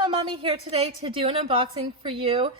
Perpetual Mommy here today to do an unboxing for you.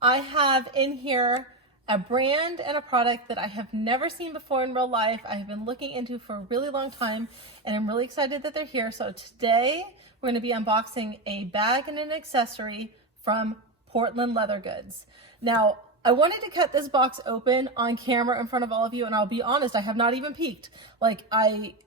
I have in here a brand and a product that I have never seen before in real life. I have been looking into for a really long time and I'm really excited that they're here. So today we're going to be unboxing a bag and an accessory from Portland Leather Goods. Now, I wanted to cut this box open on camera in front of all of you, and I'll be honest, I have not even peeked.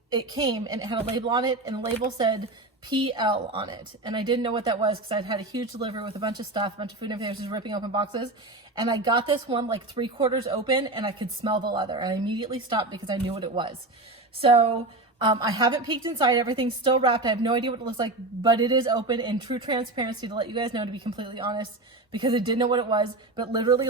It came and it had a label on it, and the label said PL on it, and I didn't know what that was because I'd had a huge delivery with a bunch of stuff, a bunch of food and everything. I was just ripping open boxes, and I got this one like 3/4 open, and I could smell the leather, and I immediately stopped because I knew what it was. So I haven't peeked inside. Everything's still wrapped. I have no idea what it looks like, but it is open in true transparency to let you guys know, to be completely honest, because I didn't know what it was. But literally,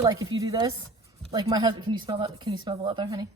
like, if you do this, like my husband, can you smell that? Can you smell the leather, honey?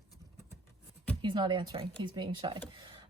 He's not answering. He's being shy.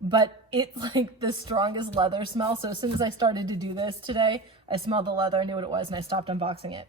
But it's like the strongest leather smell. So as soon as I started to do this today, I smelled the leather. I knew what it was, and I stopped unboxing it.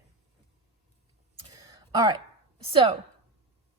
All right. So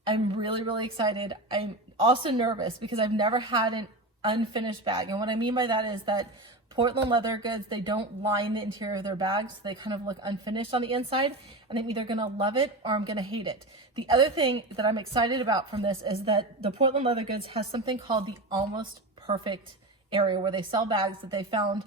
I'm really, really excited. I'm also nervous because I've never had an unfinished bag. And what I mean by that is that Portland Leather Goods, they don't line the interior of their bags. So they kind of look unfinished on the inside, and I'm either going to love it or I'm going to hate it. The other thing that I'm excited about from this is that the Portland Leather Goods has something called the Almost Perfect area, where they sell bags that they found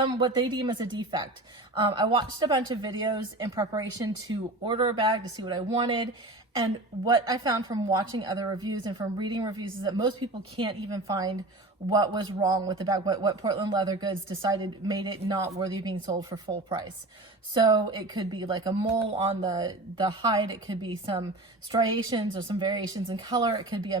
what they deem as a defect. I watched a bunch of videos in preparation to order a bag to see what I wanted. And what I found from watching other reviews and from reading reviews is that most people can't even find what was wrong with the bag, what Portland Leather Goods decided made it not worthy of being sold for full price. So it could be like a mole on the hide, it could be some striations or some variations in color, it could be a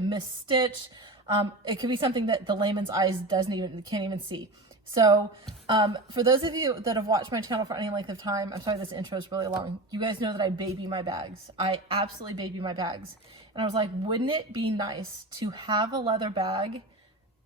missed stitch, it could be something that the layman's eyes can't even see. So for those of you that have watched my channel for any length of time, I'm sorry this intro is really long. You guys know that I baby my bags. I absolutely baby my bags. And I was like, wouldn't it be nice to have a leather bag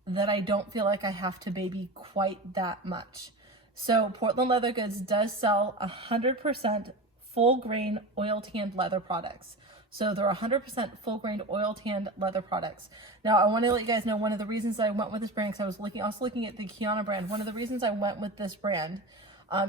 that I don't feel like I have to baby quite that much? So Portland Leather Goods does sell 100% full grain oil tanned leather products. So they're 100% full grain oil tanned leather products. Now I want to let you guys know one of the reasons I went with this brand, because I was also looking at the Kiana brand. One of the reasons I went with this brand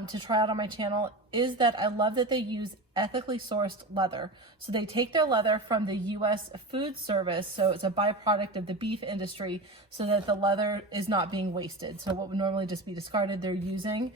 to try out on my channel is that I love that they use ethically sourced leather. So they take their leather from the U.S. food service, so it's a byproduct of the beef industry, so that the leather is not being wasted. So what would normally just be discarded, they're using.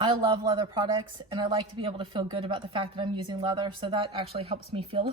I love leather products, and I like to be able to feel good about the fact that I'm using leather, so that actually helps me feel a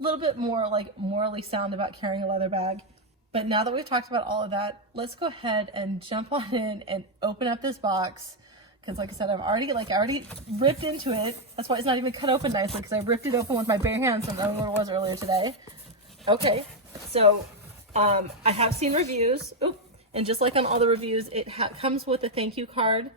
little bit more like morally sound about carrying a leather bag. But now that we've talked about all of that, let's go ahead and jump on in and open up this box, because like I said, I already ripped into it. That's why it's not even cut open nicely, because I ripped it open with my bare hands since I don't know what it was earlier today. Okay, so I have seen reviews. Oop, and just like on all the reviews, it comes with a thank you card.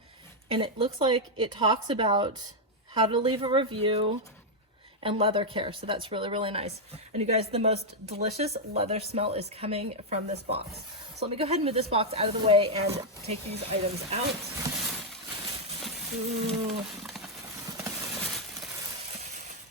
And it looks like it talks about how to leave a review and leather care. So that's really, really nice. And you guys, the most delicious leather smell is coming from this box. So let me go ahead and move this box out of the way and take these items out. Ooh.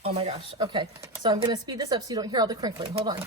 Oh my gosh. Okay. So I'm going to speed this up so you don't hear all the crinkling. Hold on.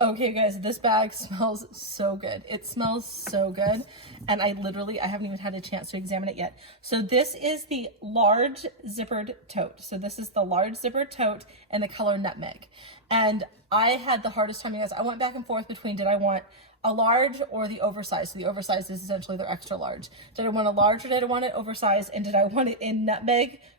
Okay guys, this bag smells so good. It smells so good, and I haven't even had a chance to examine it yet. So this is the large zippered tote. So this is the large zippered tote in the color nutmeg. And I had the hardest time, you guys. I went back and forth between, did I want a large or the oversized? So the oversized is essentially their extra large. Did I want a large or did I want it oversized? And did I want it in nutmeg,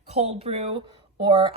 cold brew, or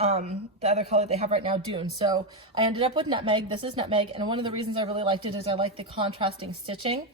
the other color they have right now, Dune? So I ended up with nutmeg. This is nutmeg, and one of the reasons I really liked it is I like the contrasting stitching.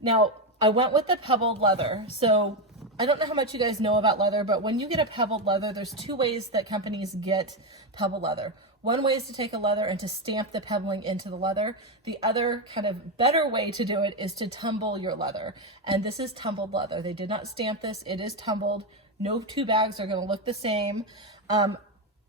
Now, I went with the pebbled leather. So I don't know how much you guys know about leather, but when you get a pebbled leather, there's two ways that companies get pebbled leather. One way is to take a leather and to stamp the pebbling into the leather. The other kind of better way to do it is to tumble your leather. And this is tumbled leather. They did not stamp this. It is tumbled. No two bags are going to look the same.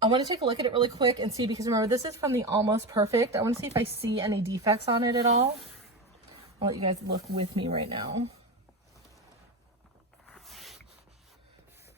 I want to take a look at it really quick and see, because remember, this is from the Almost Perfect. I want to see if I see any defects on it at all. I'll let you guys look with me right now.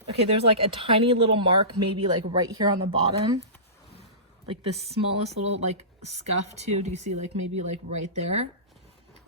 Okay, there's like a tiny little mark, maybe like right here on the bottom. Like the smallest little like scuff too. Do you see like maybe like right there?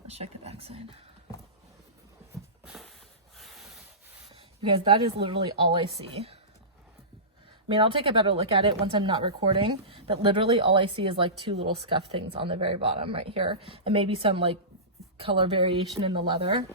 Let's check the back side. because that is literally all I see. I mean, I'll take a better look at it once I'm not recording, but literally all I see is like two little scuff things on the very bottom right here, and maybe some like color variation in the leather.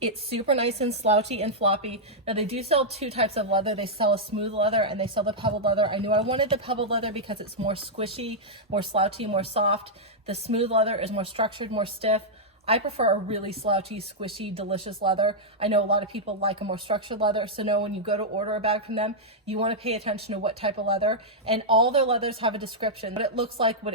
It's super nice and slouchy and floppy. Now they do sell two types of leather. They sell a smooth leather and they sell the pebbled leather. I knew I wanted the pebbled leather because it's more squishy, more slouchy, more soft. The smooth leather is more structured, more stiff. I prefer a really slouchy, squishy, delicious leather. I know a lot of people like a more structured leather, so know when you go to order a bag from them, you want to pay attention to what type of leather. And all their leathers have a description, what it looks like, what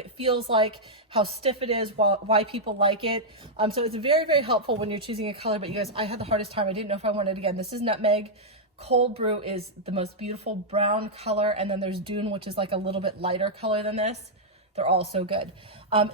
it feels like, how stiff it is, why people like it. So it's very, very helpful when you're choosing a color. But you guys, I had the hardest time. I didn't know if I wanted it again. This is Nutmeg. Coldbrew is the most beautiful brown color, and then there's Dune, which is like a little bit lighter color than this. They're all so good.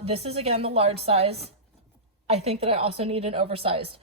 This is again the large size. I think that I also need an oversized.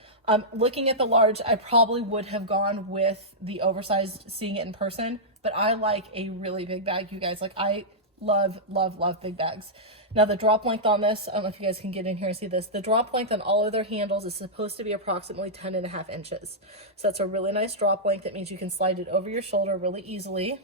Looking at the large, I probably would have gone with the oversized seeing it in person, but I like a really big bag, you guys. Like I love, love, love big bags. Now the drop length on this, I don't know if you guys can get in here and see this. The drop length on all of their handles is supposed to be approximately 10.5 inches. So that's a really nice drop length. That means you can slide it over your shoulder really easily.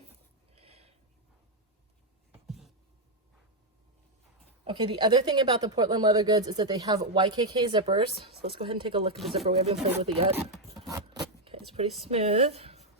Okay, the other thing about the Portland leather goods is that they have Ykk zippers. So let's go ahead and take a look at the zipper. We haven't played with it yet. Okay, it's pretty smooth.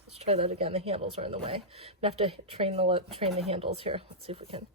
Let's try that again. The handles are in the way. I'm gonna have to train the handles here. Let's see if we can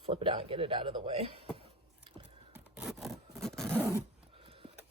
flip it out and get it out of the way.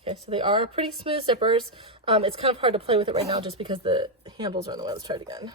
Okay, so they are pretty smooth zippers. It's kind of hard to play with it right now just because the handles are in the way. Let's try it again.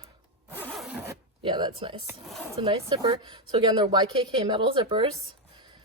Yeah, that's nice. It's a nice zipper. So again, they're Ykk metal zippers.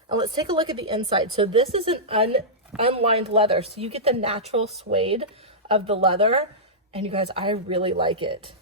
And let's take a look at the inside. So this is an unlined leather. So you get the natural suede of the leather. And you guys, I really like it.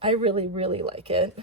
I really, really like it.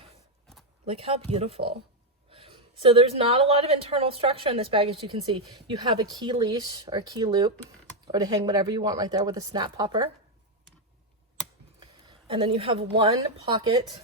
Look how beautiful. So there's not a lot of internal structure in this bag, as you can see. You have a key leash or key loop, or to hang whatever you want right there with a snap popper. And then you have one pocket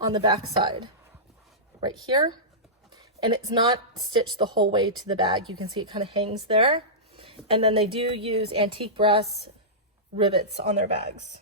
on the back side right here. And it's not stitched the whole way to the bag. You can see it kind of hangs there. And then they do use antique brass rivets on their bags.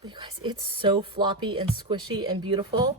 But you guys, it's so floppy and squishy and beautiful.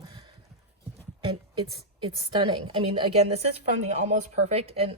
And it's stunning. I mean, again, this is from the Almost Perfect, and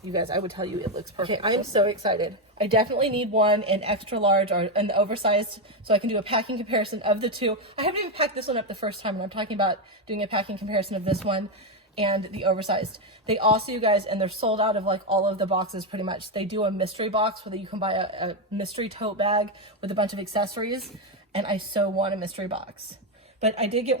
you guys, I would tell you it looks perfect. Okay, I'm so excited. I definitely need one in extra large or an oversized so I can do a packing comparison of the two. I haven't even packed this one up the first time, and I'm talking about doing a packing comparison of this one and the oversized. They also, you guys, and they're sold out of like all of the boxes pretty much. They do a mystery box where you can buy a mystery tote bag with a bunch of accessories, and I so want a mystery box. But I did get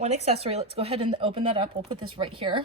one accessory. Let's go ahead and open that up. We'll put this right here.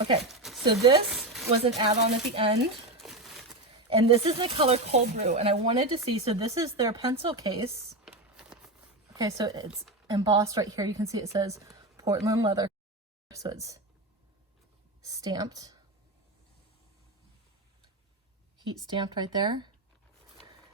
Okay, so this was an add-on at the end, and this is the color Coldbrew, and I wanted to see, so this is their pencil case. Okay, so it's embossed right here. You can see it says Portland leather, so it's stamped, heat stamped right there.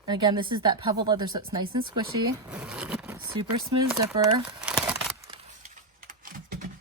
And again, this is that pebble leather, so it's nice and squishy, super smooth zipper.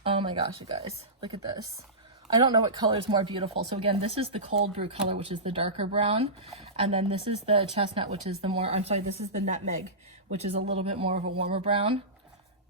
Oh my gosh, you guys, look at this. I don't know what color is more beautiful. So again, this is the Coldbrew color, which is the darker brown. And then this is the chestnut, which is the more, I'm sorry, this is the nutmeg, which is a little bit more of a warmer brown.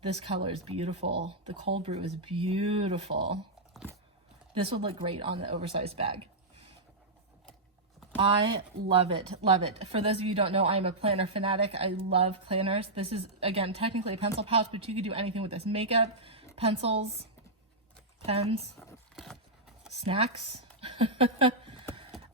This color is beautiful. The Coldbrew is beautiful. This would look great on the oversized bag. I love it, love it. For those of you who don't know, I'm a planner fanatic. I love planners. This is, again, technically a pencil pouch, but you could do anything with this. Makeup, pencils, pens, snacks.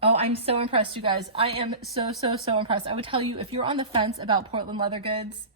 Oh, I'm so impressed, you guys. I am so impressed. I would tell you, if you're on the fence about Portland leather goods,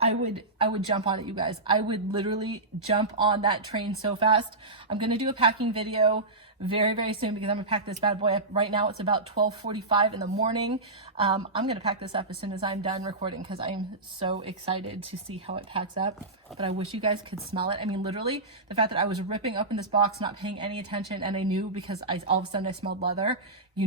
I would jump on it, you guys. I would literally jump on that train so fast. I'm gonna do a packing video very soon because I'm gonna pack this bad boy up. Right now it's about 12:45 in the morning. I'm gonna pack this up as soon as I'm done recording because I'm so excited to see how it packs up. But I wish you guys could smell it. I mean, literally, the fact that I was ripping open this box, not paying any attention, and I knew because all of a sudden I smelled leather. You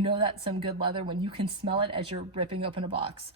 know that's some good leather when you can smell it as you're ripping open a box.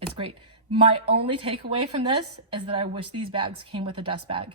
It's great. My only takeaway from this is that I wish these bags came with a dust bag.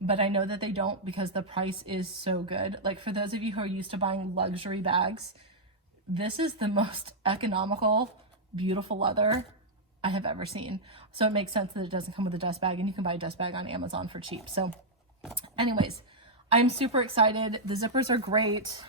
but I know that they don't because the price is so good. Like for those of you who are used to buying luxury bags, this is the most economical, beautiful leather I have ever seen. So it makes sense that it doesn't come with a dust bag, and you can buy a dust bag on Amazon for cheap. So anyways, I'm super excited. The zippers are great.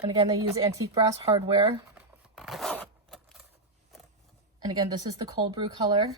And again, they use antique brass hardware. And again, this is the Coldbrew color.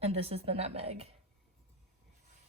And this is the nutmeg.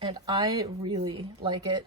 And I really like it.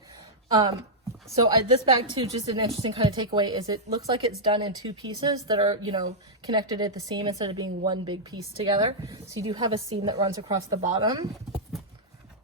This bag too, just an interesting kind of takeaway is it looks like it's done in two pieces that are, you know, connected at the seam instead of being one big piece together. So you do have a seam that runs across the bottom,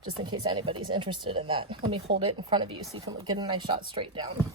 just in case anybody's interested in that. Let me hold it in front of you so you can get a nice shot straight down.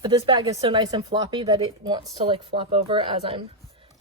But this bag is so nice and floppy that it wants to like flop over as I'm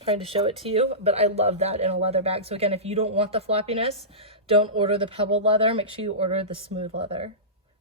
trying to show it to you. But I love that in a leather bag. So again, if you don't want the floppiness, don't order the pebble leather. Make sure you order the smooth leather.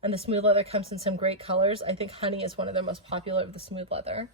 And the smooth leather comes in some great colors. I think honey is one of the most popular of the smooth leather.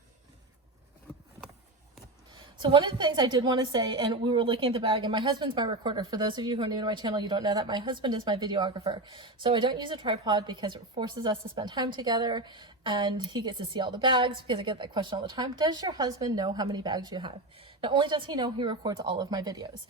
So one of the things I did want to say, and we were looking at the bag, and my husband's my recorder. For those of you who are new to my channel, you don't know that my husband is my videographer. So I don't use a tripod because it forces us to spend time together, and he gets to see all the bags because I get that question all the time. Does your husband know how many bags you have? Not only does he know, he records all of my videos.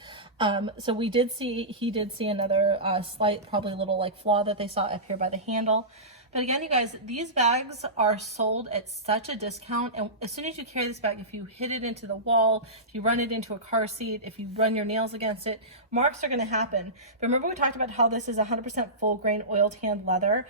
So he did see another slight, probably little like flaw that they saw up here by the handle. But again, you guys, these bags are sold at such a discount. And as soon as you carry this bag, if you hit it into the wall, if you run it into a car seat, if you run your nails against it, marks are going to happen. But remember we talked about how this is 100% full grain oil tanned leather.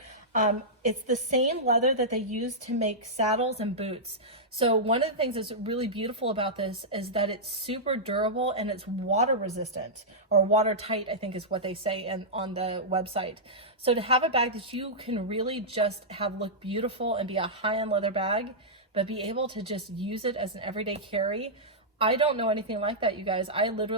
It's the same leather that they use to make saddles and boots. So one of the things that's really beautiful about this is that it's super durable and it's water resistant, or watertight, I think is what they say on the website. So to have a bag that you can really just have look beautiful and be a high-end leather bag, but be able to just use it as an everyday carry, I don't know anything like that, you guys. I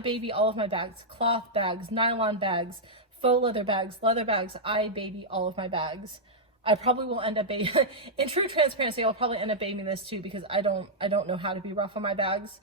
baby all of my bags, cloth bags, nylon bags, faux leather bags. I baby all of my bags. I probably will end up in true transparency, I'll probably end up babying this too, because I don't know how to be rough on my bags,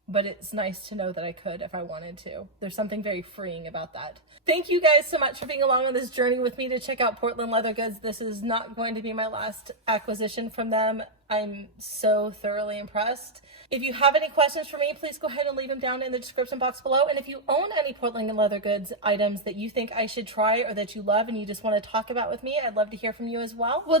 but it's nice to know that I could if I wanted to. There's something very freeing about that. Thank you guys so much for being along on this journey with me to check out Portland Leather Goods. This is not going to be my last acquisition from them. I'm so thoroughly impressed. If you have any questions for me, please go ahead and leave them down in the description box below. And if you own any Portland Leather Goods items that you think I should try or that you love and you just want to talk about with me, I'd love to hear from you as well. Well,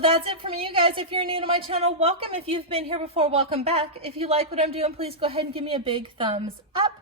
that's it from you guys. If you're new to my channel, welcome. If you've been here before, welcome back. If you like what I'm doing, please go ahead and give me a big thumbs up.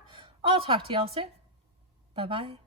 I'll talk to y'all soon. Bye-bye.